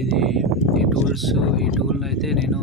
ఇది ఈ టూల్‌ని అయితే నేను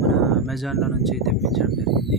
మన అమెజాన్‌లో నుంచి తెప్పించడం జరిగింది.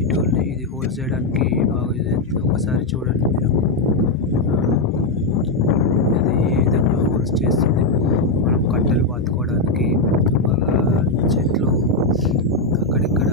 ఈ టూల్‌ని ఇది హోల్స్ చేయడానికి బాగా యూజ్ అవుతుంది. ఒకసారి చూడండి మీరు. ఇది ఏ విధంగా హోల్స్ చేస్తుంది. మనం కట్టెలు పాతుకోవడానికి, మళ్ళా చెట్లు అక్కడిక్కడ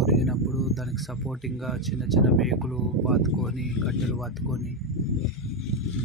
ఒరిగినప్పుడు దానికి సపోర్టింగ్‌గా చిన్న చిన్న మేకులు పాతుకొని, కట్టెలు పాతుకొని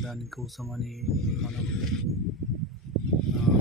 దానికోసమని మనం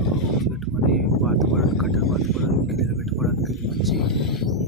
హోల్స్ పెట్టుకొని పాతుకోవడానికి, కట్టెలు పాతుకోవడానికి, నిలబెట్టుకోవడానికి ఇది మంచి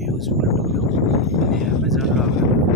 యూజ్‌ఫుల్ టూల్. ఇది అమెజాన్‌లో అవైలబుల్.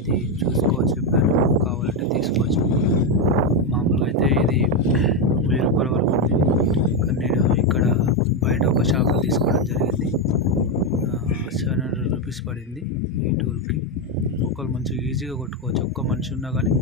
ఇది చూసుకోవచ్చు, ఎప్పుడైనా కావాలంటే తీసుకోవచ్చు. మామూలుగా అయితే ఇది రూ. 1000 వరకు ఉంది. కానీ నేను ఇక్కడ బయట ఒక షాప్‌లో తీసుకోవడం జరిగింది. రూ. 700 పడింది ఈ టూల్‌కి. ఒకళ్ళు మంచిగా ఈజీగా కొట్టుకోవచ్చు. ఒక్క మనిషి ఉన్నా కానీ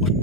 మొత్తం